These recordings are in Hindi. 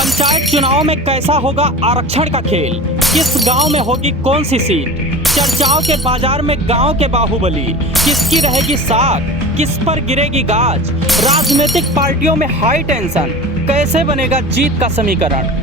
पंचायत चुनाव में कैसा होगा आरक्षण का खेल, किस गांव में होगी कौन सी सीट, चर्चाओं के बाजार में गांव के बाहुबली, किसकी रहेगी साख, किस पर गिरेगी गाज, राजनीतिक पार्टियों में हाई टेंशन, कैसे बनेगा जीत का समीकरण।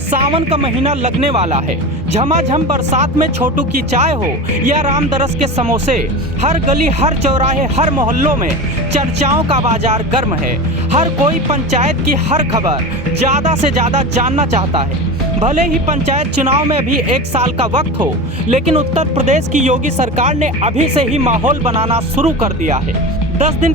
सावन का महीना लगने वाला है, झमाझम बरसात में छोटू की चाय हो या रामदरस के समोसे, हर गली हर चौराहे हर मोहल्लों में चर्चाओं का बाजार गर्म है। हर कोई पंचायत की हर खबर ज्यादा से ज्यादा जानना चाहता है। भले ही पंचायत चुनाव में अभी 1 साल का वक्त हो, लेकिन उत्तर प्रदेश की योगी सरकार ने अभी से ही माहौल बनाना शुरू कर दिया है। 10 दिन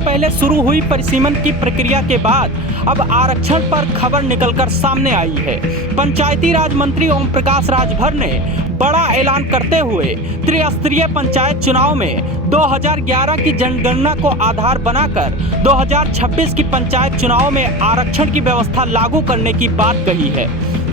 पहले शुरू हुई परिसीमन की प्रक्रिया के बाद अब आरक्षण पर खबर निकलकर सामने आई है। पंचायती राज मंत्री ओम प्रकाश राजभर ने बड़ा ऐलान करते हुए त्रिस्तरीय पंचायत चुनाव में 2011 की जनगणना को आधार बनाकर 2026 की पंचायत चुनाव में आरक्षण की व्यवस्था लागू करने की बात कही है।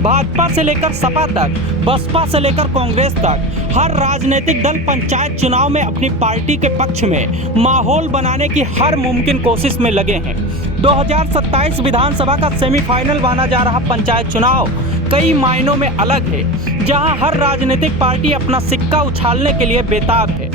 भाजपा से लेकर सपा तक, बसपा से लेकर कांग्रेस तक हर राजनीतिक दल पंचायत चुनाव में अपनी पार्टी के पक्ष में माहौल बनाने की हर मुमकिन कोशिश में लगे हैं। 2027 विधानसभा का सेमीफाइनल माना जा रहा पंचायत चुनाव कई मायनों में अलग है, जहां हर राजनीतिक पार्टी अपना सिक्का उछालने के लिए बेताब है।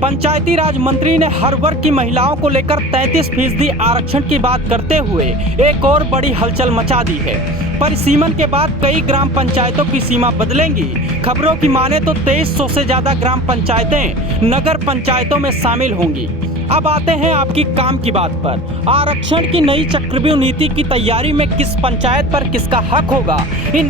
पंचायती राज मंत्री ने हर वर्ग की महिलाओं को लेकर 33% आरक्षण की बात करते हुए एक और बड़ी हलचल मचा दी है। परिसीमन के बाद कई ग्राम पंचायतों की सीमा बदलेंगी। खबरों की माने तो 2300 से ज्यादा ग्राम पंचायतें नगर पंचायतों में शामिल होंगी। अब आते हैं आपकी काम की बात पर। आरक्षण की नई चक्रव्यूह नीति की तैयारी में किस पंचायत पर किसका हक होगा, इन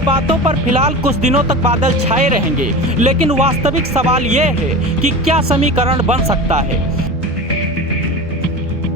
बातों पर फिलहाल कुछ दिनों तक बादल छाए रहेंगे, लेकिन वास्तविक सवाल यह है कि क्या समीकरण बन सकता है।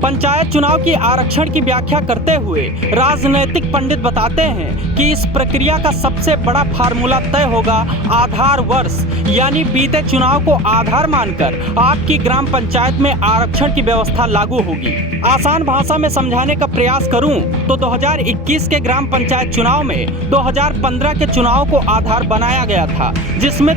पंचायत चुनाव की आरक्षण की व्याख्या करते हुए राजनीतिक पंडित बताते हैं कि इस प्रक्रिया का सबसे बड़ा फार्मूला तय होगा आधार वर्ष, यानी बीते चुनाव को आधार मानकर आपकी ग्राम पंचायत में आरक्षण की व्यवस्था लागू होगी। आसान भाषा में समझाने का प्रयास करूं तो 2021 के ग्राम पंचायत चुनाव में 2015 के चुनाव को आधार बनाया गया था, जिसमें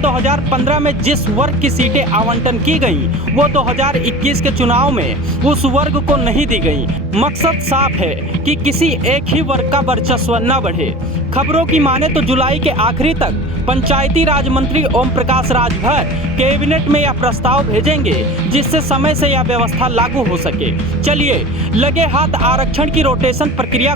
2015 में जिस वर्ग की सीटें आवंटन की गई वो 2021 के चुनाव में उस वर्ग को नहीं दी गई। मकसद साफ है कि किसी एक ही वर्ग का वर्चस्व न बढ़े। खबरों की माने तो जुलाई के आखिरी तक पंचायती राज मंत्री ओम प्रकाश राजभर कैबिनेट में यह प्रस्ताव भेजेंगे, जिससे समय से यह व्यवस्था लागू हो सके। चलिए लगे हाथ आरक्षण की रोटेशन प्रक्रिया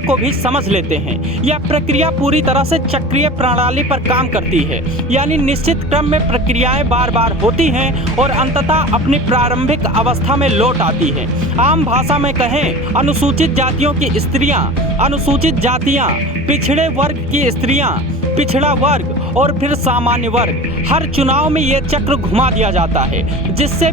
को भी समझ लेते हैं। यह प्रक्रिया पूरी तरह से चक्रीय प्रणाली पर काम करती है, यानी निश्चित क्रम में प्रक्रियाएं बार बार होती हैं और अंततः अपनी प्रारंभिक अवस्था में लौट आती है। आम भाषा में कहें, अनुसूचित जातियों की स्त्रियां, अनुसूचित जातियां, पिछड़े वर्ग की स्त्रियां, पिछड़ा वर्ग और फिर सामान्य वर्ग। हर चुनाव में ये चक्र घुमा दिया जाता है, जिससे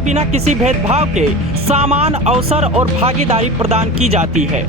बिना किसी भेदभाव के समान अवसर और भागीदारी प्रदान की जाती है।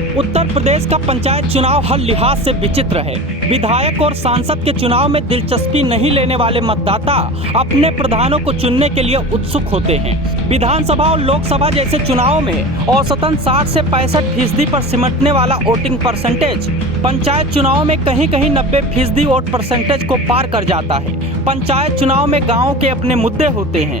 उत्तर प्रदेश का पंचायत चुनाव हर लिहाज से विचित्र है। विधायक और सांसद के चुनाव में दिलचस्पी नहीं लेने वाले मतदाता अपने प्रधानों को चुनने के लिए उत्सुक होते हैं। विधानसभा और लोकसभा जैसे चुनाव में औसतन 60 से 65% पर सिमटने वाला वोटिंग परसेंटेज पंचायत चुनाव में कहीं कहीं 90% वोट परसेंटेज को पार कर जाता है। पंचायत चुनाव में गाँव के अपने मुद्दे होते हैं।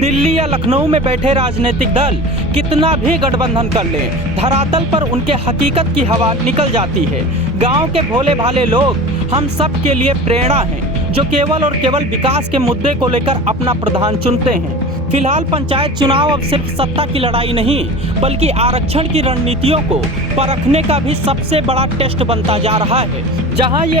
दिल्ली या लखनऊ में बैठे राजनीतिक दल कितना भी गठबंधन कर लें, धरातल पर उनके हकीकत की हवा निकल जाती है। गांव के भोले भाले लोग हम सब के लिए प्रेरणा हैं, जो केवल और केवल विकास के मुद्दे को लेकर अपना प्रधान चुनते हैं। फिलहाल पंचायत चुनाव अब सिर्फ सत्ता की लड़ाई नहीं, बल्कि आरक्षण की रणनीतियों को परखने का भी सबसे बड़ा टेस्ट बनता जा रहा है, जहां ये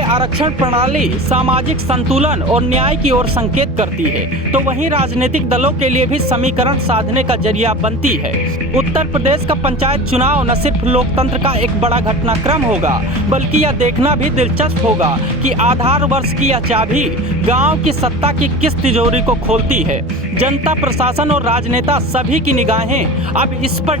आरक्षण प्रणाली सामाजिक संतुलन और न्याय की ओर संकेत करती है, तो वहीं राजनीतिक दलों के लिए भी समीकरण साधने का जरिया बनती है। उत्तर प्रदेश का पंचायत चुनाव न सिर्फ लोकतंत्र का एक बड़ा घटनाक्रम होगा, बल्कि यह देखना भी दिलचस्प होगा कि आधार वर्ष की यह चाबी गांव की सत्ता की किस तिजोरी को खोलती है। जनता, प्रशासन और राजनेता सभी की निगाहें अब इस पर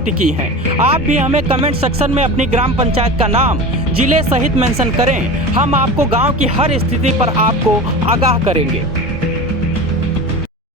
टिकी हैं। आप भी हमें कमेंट सेक्शन में अपनी ग्राम पंचायत का नाम, जिले सहित मेंशन करें। हम आपको गांव की हर स्थिति पर आपको आगाह करेंगे।